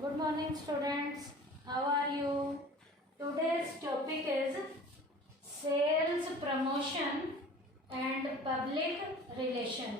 Good morning, students. How are you? Today's topic is sales promotion and public relation.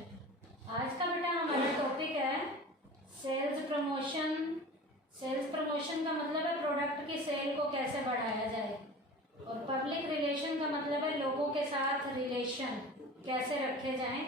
आज का बेटा हमारा topic है सेल्स प्रमोशन। सेल्स प्रमोशन का मतलब है प्रोडक्ट की सेल को कैसे बढ़ाया जाए, और पब्लिक रिलेशन का मतलब है लोगों के साथ रिलेशन कैसे रखे जाएं।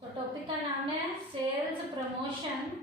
तो टॉपिक का नाम है sales promotion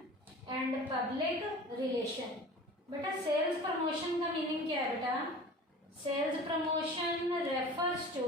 and public relation. बेटा सेल्स प्रमोशन का मीनिंग क्या है बेटा? Sales promotion refers to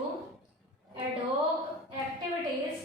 ad hoc activities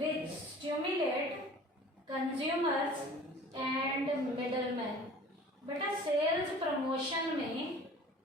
which stimulate consumers and middleman. बेटा सेल्स प्रमोशन में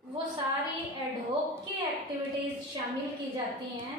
वो सारी एडहॉक की एक्टिविटीज शामिल की जाती हैं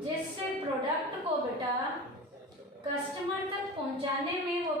जिससे प्रोडक्ट को बेटा कस्टमर तक पहुंचाने में वो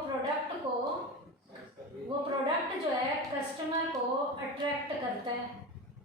प्रोडक्ट जो है कस्टमर को अट्रैक्ट करता है,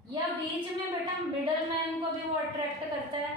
या बीच में बेटा मिडल मैन को भी वो अट्रैक्ट करता है।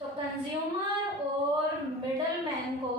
तो कंज्यूमर और मिडल मैन को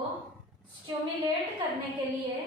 स्टिमुलेट करने के लिए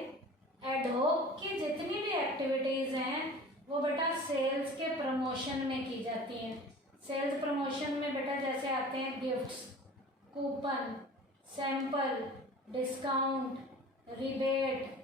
एडहॉक की जितनी भी एक्टिविटीज़ हैं वो बेटा सेल्स के प्रमोशन में की जाती हैं। सेल्स प्रमोशन में बेटा जैसे आते हैं gifts, coupon, sample, discount, rebate,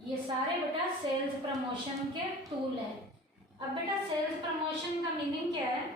ये सारे बेटा सेल्स प्रमोशन के टूल हैं। अब बेटा सेल्स प्रमोशन का मीनिंग क्या है?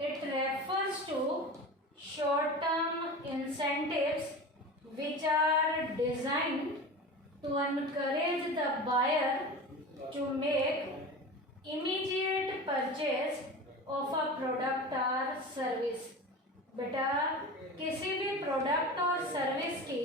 It refers to short term incentives which are designed to encourage the buyer to make immediate purchase of a product और सर्विस। बेटा किसी भी प्रोडक्ट और सर्विस की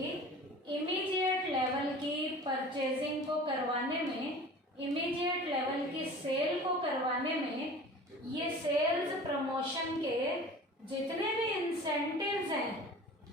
इमीडिएट लेवल की परचेजिंग को करवाने में, इमीडिएट लेवल की सेल को करवाने में ये सेल्स प्रमोशन के जितने भी इंसेंटिव्स हैं,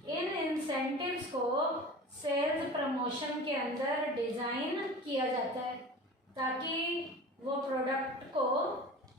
इन इंसेंटिव्स को सेल्स प्रमोशन के अंदर डिज़ाइन किया जाता है ताकि वो प्रोडक्ट को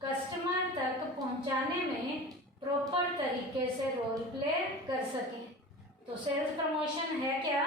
कस्टमर तक पहुंचाने में प्रॉपर तरीके से रोल प्ले कर सकें। तो सेल्स प्रमोशन है क्या?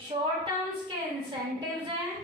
शॉर्ट टर्म्स के इंसेंटिव्स हैं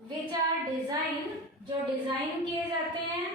विच आर डिज़ाइन, जो डिज़ाइन किए जाते हैं,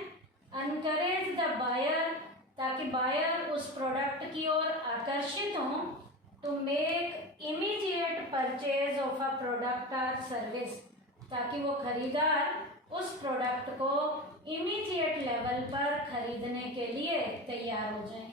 एनकरेज द बायर, ताकि बायर उस प्रोडक्ट की ओर आकर्षित हों, to make immediate purchase of a product और सर्विस, ताकि वो खरीदार उस प्रोडक्ट को इमीडिएट लेवल पर खरीदने के लिए तैयार हो जाएं।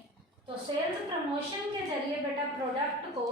तो सेल्स प्रमोशन के जरिए बेटा प्रोडक्ट को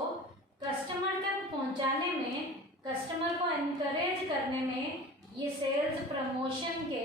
कस्टमर तक पहुंचाने में, कस्टमर को एनकरेज करने में ये सेल्स प्रमोशन के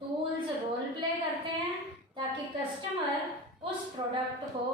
टूल्स रोल प्ले करते हैं ताकि कस्टमर उस प्रोडक्ट को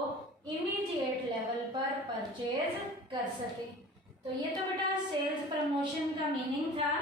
इमीडिएट लेवल पर परचेज कर सके। तो ये तो बेटा सेल्स प्रमोशन का मीनिंग था।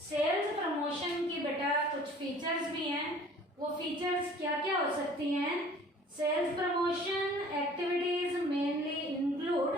सेल्स प्रमोशन की बेटा कुछ फीचर्स भी हैं। वो फीचर्स क्या क्या हो सकती हैं? Sales promotion activities mainly include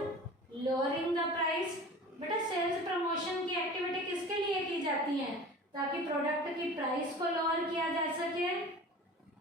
lowering the price. बेटा सेल्स प्रमोशन की एक्टिविटी किसके लिए की जाती है? ताकि प्रोडक्ट की प्राइस को लोअर किया जा सके।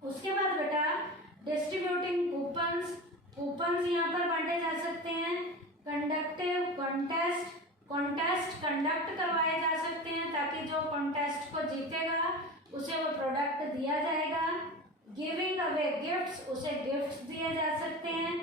उसके बाद बेटा डिस्ट्रीब्यूटिंग कूपन्स, कूपन्स यहाँ पर बांटे जा सकते हैं। कंडक्टिव कॉन्टेस्ट कंडक्ट करवाए जा सकते हैं ताकि जो कॉन्टेस्ट को जीतेगा उसे वो प्रोडक्ट दिया जाएगा। गिविंग अवे गिफ्ट्स, उसे गिफ्ट्स दिए जा सकते हैं।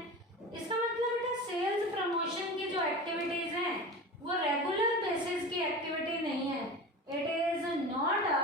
इसका मतलब बेटा सेल्स प्रमोशन की जो एक्टिविटीज हैं वो रेगुलर बेसिस की एक्टिविटी नहीं है। It is not a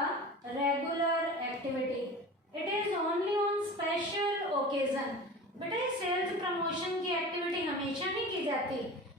regular activity, it is only on special occasion. बेटा ये सेल्स प्रमोशन की एक्टिविटी हमेशा नहीं की जाती,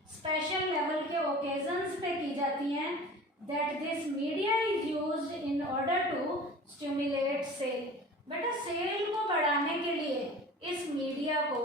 स्पेशल लेवल के ओकेजन्स पे की जाती हैं। That this media is used in order to stimulate sale. बेटा सेल को बढ़ाने के लिए इस मीडिया को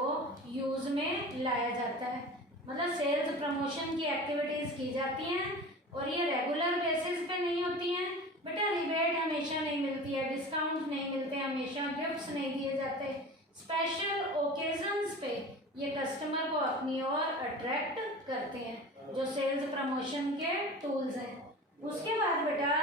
यूज में लाया जाता है। मतलब सेल्स प्रमोशन की एक्टिविटीज की जाती हैं और ये रेगुलर बेसिस पे नहीं होती हैं। बेटा रिबेट हमेशा नहीं मिलती है, डिस्काउंट नहीं मिलते हमेशा, गिफ्ट्स नहीं दिए जाते। स्पेशल ओकेजन्स पे ये कस्टमर को अपनी ओर अट्रैक्ट करते हैं, जो सेल्स प्रमोशन के टूल्स हैं। उसके बाद बेटा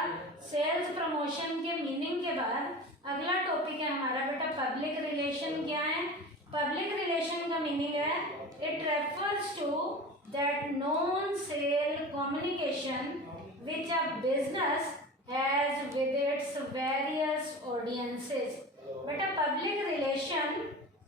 सेल्स प्रमोशन के मीनिंग के बाद अगला टॉपिक है हमारा बेटा पब्लिक रिलेशन। क्या है? पब्लिक रिलेशन का मीनिंग है it refers to that non sale communication which a business as with its various audiences। बेटा पब्लिक रिलेशन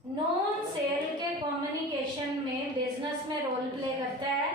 नॉन सेल के कम्युनिकेशन में बिजनेस में रोल प्ले करता है,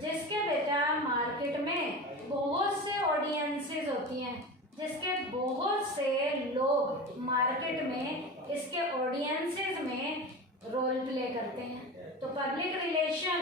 जिसके बेटा मार्केट में बहुत से ऑडियंसेस होती हैं, जिसके बहुत से लोग मार्केट में इसके ऑडियंसेस में रोल प्ले करते हैं। तो पब्लिक रिलेशन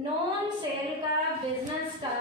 नॉन सेल का बिजनेस का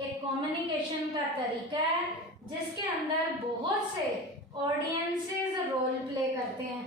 एक कम्युनिकेशन का तरीका है, जिसके अंदर बहुत से ऑडियंसेस रोल प्ले करते हैं।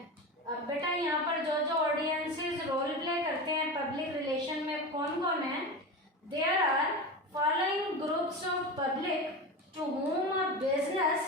अब बेटा यहाँ पर जो जो ऑडियंसेस रोल प्ले करते हैं पब्लिक रिलेशन में कौन कौन है? There are following groups of public to whom a business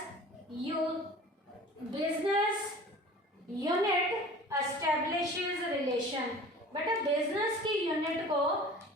unit establishes relation। बेटा बिजनेस की यूनिट को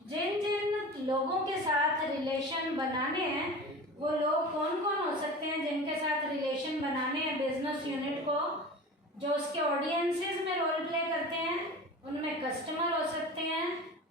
जिन जिन लोगों के साथ रिलेशन बनाने हैं, वो लोग कौन कौन हो सकते हैं जिनके साथ रिलेशन बनाने हैं बिजनेस यूनिट को, जो उसके ऑडियंसेस में रोल प्ले करते हैं? उनमें कस्टमर हो सकते हैं,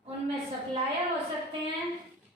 उनमें सप्लायर हो सकते हैं,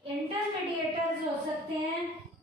इंटरमीडिएटर्स हो सकते हैं,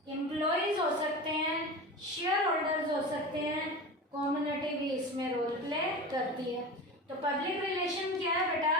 एम्प्लॉयज हो सकते हैं, शेयर होल्डर्स हो सकते हैं, कम्युनिटी भी इसमें रोल प्ले करती है। तो पब्लिक रिलेशन क्या है बेटा?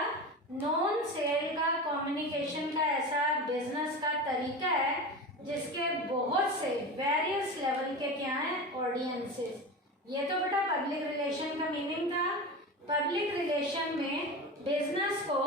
नॉन सेल का कम्युनिकेशन का ऐसा बिजनेस का तरीका है जिसके बहुत से वेरियस लेवल के क्या हैं ऑडियंसेस। ये तो बेटा पब्लिक रिलेशन का मीनिंग था। पब्लिक रिलेशन में बिजनेस को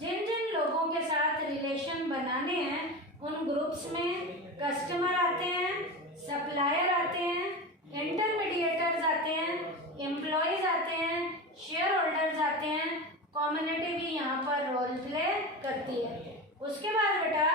जिन जिन लोगों के साथ रिलेशन बनाने हैं, उन ग्रुप्स में कस्टमर आते हैं, सप्लायर आते हैं, इंटरमीडिएटर्स आते हैं, एम्प्लॉयज आते हैं, शेयर होल्डर्स आते हैं, कम्युनिटी भी यहाँ पर रोल प्ले करती है। उसके बाद बेटा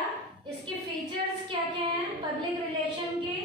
इसकी फीचर्स क्या क्या हैं पब्लिक रिलेशन की?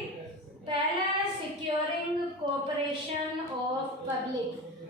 पहला है सिक्योरिंग कोऑपरेशन ऑफ पब्लिक।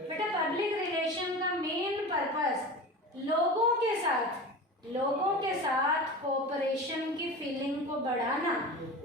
बेटा पब्लिक रिलेशन का मेन पर्पस लोगों के साथ कोऑपरेशन की फीलिंग को बढ़ाना,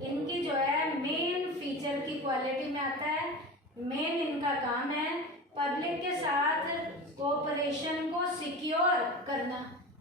इनकी जो है मेन फीचर की क्वालिटी में आता है। मेन इनका काम है पब्लिक के साथ कोऑपरेशन को सिक्योर करना।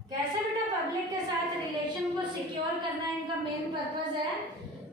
कैसे बेटा पब्लिक के साथ रिलेशन को सिक्योर करना इनका मेन पर्पस है?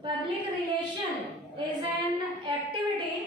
Public relation is an activity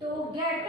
to get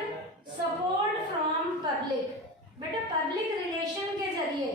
support from public. बेटा पब्लिक रिलेशन के जरिए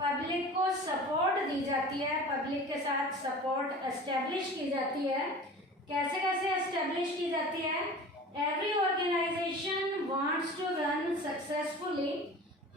पब्लिक को सपोर्ट दी जाती है, पब्लिक के साथ सपोर्ट एस्टेब्लिश की जाती है। कैसे कैसे एस्टेब्लिश की जाती है? Every organisation wants to run successfully.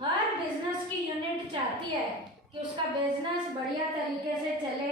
हर बिजनेस की यूनिट चाहती है कि उसका बिजनेस बढ़िया तरीके से चले।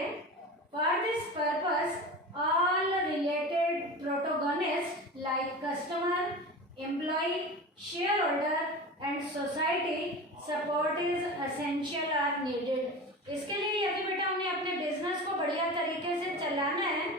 For this purpose all related protagonist like customer, employee, shareholder and society support is essential are needed. इसके लिए यदि बेटा उन्हें अपने बिजनेस को बढ़िया तरीके से चलाना है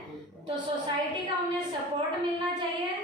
तो सोसाइटी का उन्हें सपोर्ट मिलना चाहिए।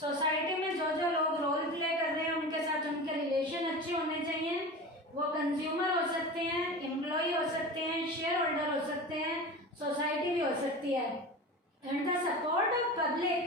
सोसाइटी में जो जो लोग रोल प्ले कर रहे हैं उनके साथ उनके रिलेशन अच्छे होने चाहिए। वो कंज्यूमर हो सकते हैं, एम्प्लॉय हो सकते हैं, शेयर होल्डर हो सकते हैं, सोसाइटी भी हो सकती है। And the support of public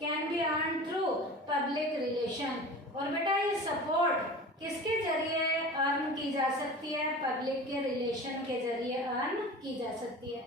can be earn through public relation. और बेटा ये सपोर्ट किसके जरिए अर्न की जा सकती है? पब्लिक के रिलेशन के जरिए अर्न की जा सकती है।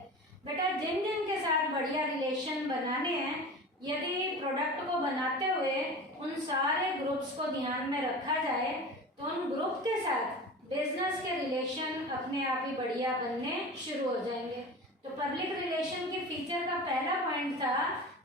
बेटा जिन जिन के साथ बढ़िया रिलेशन बनाने हैं, यदि प्रोडक्ट को बनाते हुए उन सारे ग्रुप्स को ध्यान में रखा जाए तो उन ग्रुप के साथ बिजनेस के रिलेशन अपने आप ही बढ़िया बनने शुरू हो जाएंगे। तो पब्लिक रिलेशन के फीचर का पहला पॉइंट था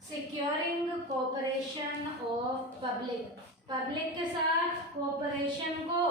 securing cooperation of public. Public के साथ कोऑपरेशन को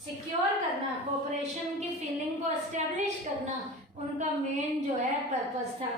सिक्योर करना, कोऑपरेशन की फीलिंग को एस्टेब्लिश करना उनका मेन जो है पर्पस था।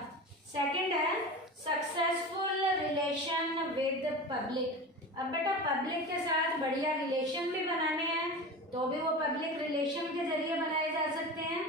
सेकंड है सक्सेसफुल रिलेशन विद पब्लिक। अब बेटा पब्लिक के साथ बढ़िया रिलेशन भी बनाने हैं तो भी वो पब्लिक रिलेशन के जरिए बनाए जा सकते हैं।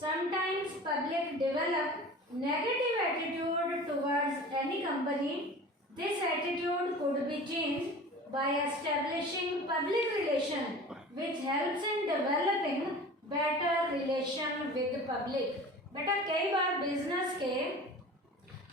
Sometimes public develop negative attitude towards any company. This attitude could be changed by establishing public relation which helps in developing better relation with public। बेटा कई बार बिजनेस के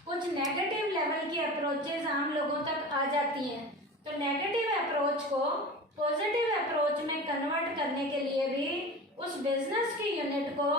कुछ नेगेटिव लेवल की अप्रोचेज आम लोगों तक आ जाती हैं, तो नेगेटिव अप्रोच को पॉजिटिव अप्रोच में कन्वर्ट करने के लिए भी उस बिजनेस की यूनिट को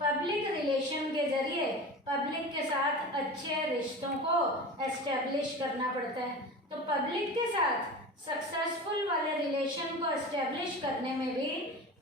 पब्लिक रिलेशन के जरिए पब्लिक के साथ अच्छे रिश्तों को एस्टेब्लिश करना पड़ता है। तो पब्लिक के साथ सक्सेसफुल वाले रिलेशन को एस्टेब्लिश करने में भी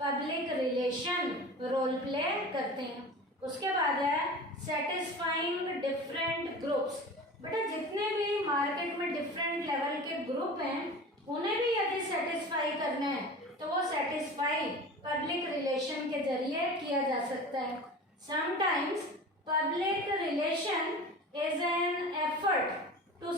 पब्लिक रिलेशन रोल प्ले करते हैं। उसके बाद है सेटिस्फाइंग डिफरेंट ग्रुप्स। बेटा जितने भी मार्केट में डिफरेंट लेवल के ग्रुप हैं उन्हें भी यदि सेटिस्फाई करना है तो वो सेटिस्फाई पब्लिक रिलेशन के जरिए किया जा सकता है। Sometimes public relation is an effort to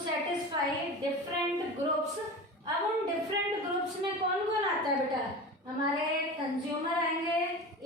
satisfy different groups. अब उन डिफरेंट ग्रुप्स में कौन कौन आता है बेटा? हमारे कंज्यूमर आएंगे,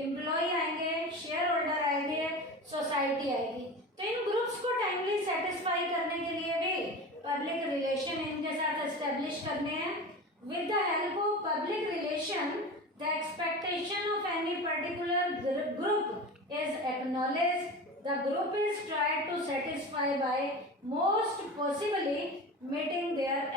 एम्प्लॉय आएंगे, शेयर होल्डर आएंगे, सोसाइटी आएगी। तो इन ग्रुप्स को टाइमली सेटिस्फाई करने के लिए भी पब्लिक रिलेशन इनके साथ एस्टेब्लिश करने हैं। With the help of public relation the expectation of any particular group is acknowledged, the group is tried to satisfy by most possibly meeting their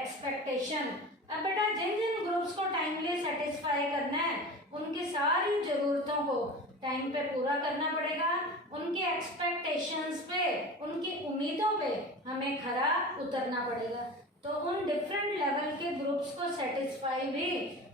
expectation. अब बेटा जिन जिन ग्रुप्स को टाइमली सेटिस्फाई करना है उनकी सारी जरूरतों को टाइम पे पूरा करना पड़ेगा। उनकी एक्सपेक्टेशंस पे, उनकी उम्मीदों पे हमें खरा उतरना पड़ेगा। तो उन डिफरेंट लेवल के ग्रुप्स को सेटिस्फाई भी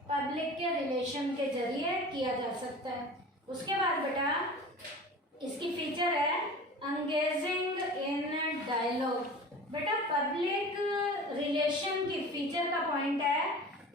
पब्लिक के रिलेशन के जरिए किया जा सकता है। उसके बाद बेटा इसकी फीचर है एंगेजिंग इन डायलॉग। बेटा पब्लिक रिलेशन की फीचर का पॉइंट है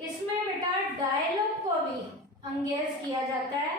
इसमें बेटा डायलॉग को भी एंगेज किया जाता है।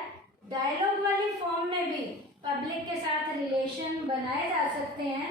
डायलॉग वाली फॉर्म में भी पब्लिक के साथ रिलेशन बनाए जा सकते हैं।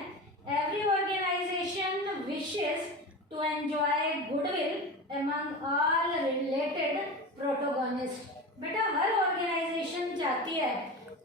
Every organisation wishes to enjoy goodwill among all related protagonist. बेटा हर ऑर्गेनाइजेशन चाहती है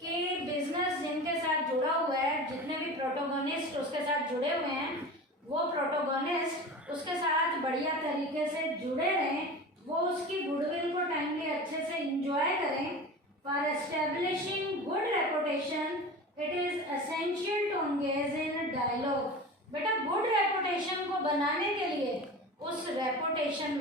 कि बिजनेस जिनके साथ जुड़ा हुआ है, जितने भी प्रोटोगोनिस्ट उसके साथ जुड़े हुए हैं, वो प्रोटोगोनिस्ट उसके साथ बढ़िया तरीके से जुड़े रहें, वो उसकी गुडविल को टाइमली अच्छे से इंजॉय करें। For establishing good reputation it is essential to engage in dialogue. बेटा गुड रेपुटेशन को बनाने के लिए उस रेपुटेशन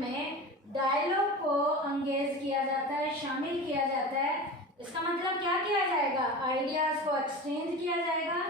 में डायलॉग को एंगेज किया जाता है, शामिल किया जाता है। इसका मतलब क्या किया जाएगा? आइडियाज को एक्सचेंज किया जाएगा।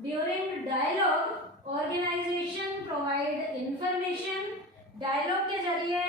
During dialogue organisation provide information. Dialogue के जरिए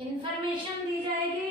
इंफॉर्मेशन दी जाएगी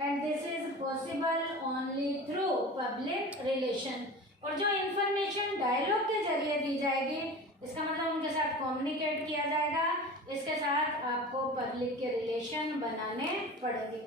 and this is possible only through public relation. और जो इंफॉर्मेशन डायलॉग के जरिए दी जाएगी इसका मतलब उनके साथ कम्युनिकेट किया जाएगा, इसके साथ आपको पब्लिक के रिलेशन बनाने पड़ेंगे।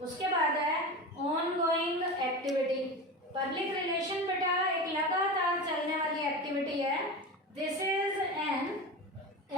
उसके बाद है ongoing activity. Public relation बेटा एक लगातार चलने वाली एक्टिविटी है। This is an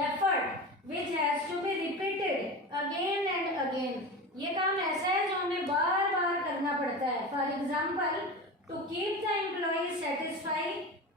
effort which has to be repeated again and again. ये काम ऐसा है जो हमें बार बार करना पड़ता है। For example to keep the employee satisfy,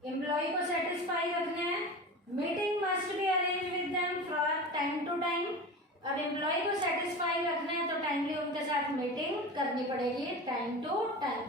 employee को सेटिस्फाई रखना है। Meeting must be arrange with them for time to time. अब एम्प्लॉय को सेटिस्फाई रखना है तो टाइमली उनके साथ मीटिंग करनी पड़ेगी टाइम टू टाइम।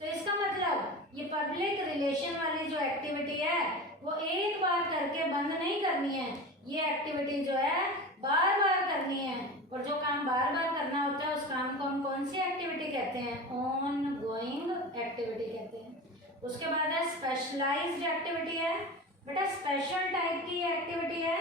तो इसका मतलब ये पब्लिक रिलेशन वाली जो एक्टिविटी है वो एक बार करके बंद नहीं करनी है। ये एक्टिविटी जो है बार बार करनी है। और जो काम बार बार करना होता है उस काम को हम कौन सी एक्टिविटी कहते हैं? ऑन गोइंग एक्टिविटी कहते हैं। उसके बाद है स्पेशलाइज्ड एक्टिविटी है। बेटा स्पेशल टाइप की एक्टिविटी है।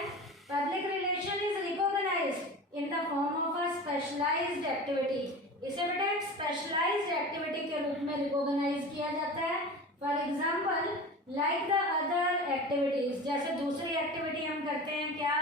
Public relation is recognised in the form of a specialised activity. इसे बेटा एक स्पेशलाइज्ड एक्टिविटी के रूप में रिकॉग्नाइज किया जाता है। For example like the other activities, जैसे दूसरी एक्टिविटी हम करते हैं क्या?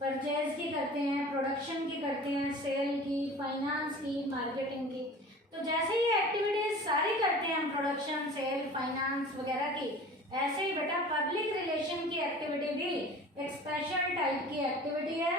परचेज की करते हैं, प्रोडक्शन की करते हैं, सेल की, फाइनेंस की, मार्केटिंग की। तो जैसे ये एक्टिविटीज सारी करते हैं हम, प्रोडक्शन, सेल, फाइनेंस वगैरह की, ऐसे ही बेटा पब्लिक रिलेशन की एक्टिविटी भी एक स्पेशल टाइप की एक्टिविटी है।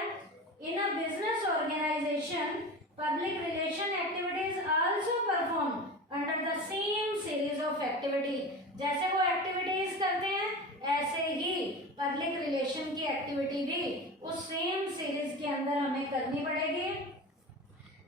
In a business organization public relation activities also perform under the same series of activity. जैसे वो एक्टिविटीज करते हैं ऐसे ही पब्लिक रिलेशन की एक्टिविटी भी उस सेम सीरीज के अंदर हमें करनी पड़ेगी।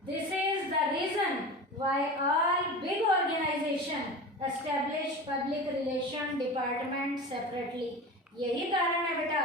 This is the reason why all big organization establish public relation department separately. यही कारण है बेटा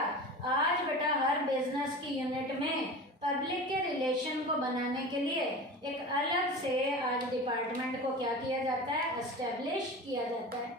आज बेटा हर बिजनेस की यूनिट में पब्लिक के रिलेशन को बनाने के लिए एक अलग से आज डिपार्टमेंट को क्या किया जाता है? एस्टेब्लिश किया जाता है।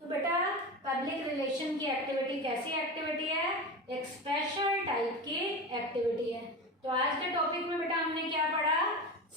तो बेटा पब्लिक रिलेशन की एक्टिविटी कैसी एक्टिविटी है, एक स्पेशल टाइप की एक्टिविटी है। तो आज के टॉपिक में बेटा हमने क्या पढ़ा,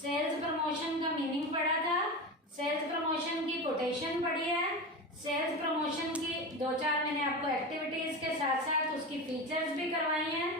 सेल्स प्रमोशन का मीनिंग पढ़ा था, सेल्स प्रमोशन की कोटेशन पढ़ी है, सेल्स प्रमोशन की 2-4 मैंने आपको एक्टिविटीज के साथ साथ उसकी फीचर्स भी करवाई हैं,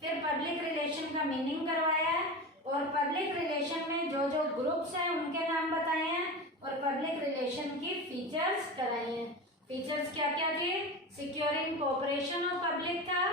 फिर पब्लिक रिलेशन का मीनिंग करवाया है और पब्लिक रिलेशन में जो जो ग्रुप्स हैं उनके नाम बताए हैं और पब्लिक रिलेशन की फीचर्स कराई हैं। फीचर्स क्या क्या थे, सिक्योरिंग कोऑपरेशन ऑफ पब्लिक था,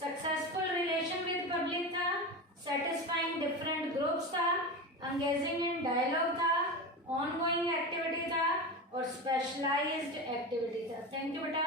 सक्सेसफुल रिलेशन विद पब्लिक था, सेटिस्फाइंग डिफरेंट ग्रुप्स था, एंगेजिंग इन डायलॉग था, ऑनगोइंग एक्टिविटी था और स्पेशलाइज्ड एक्टिविटी था। थैंक यू बेटा।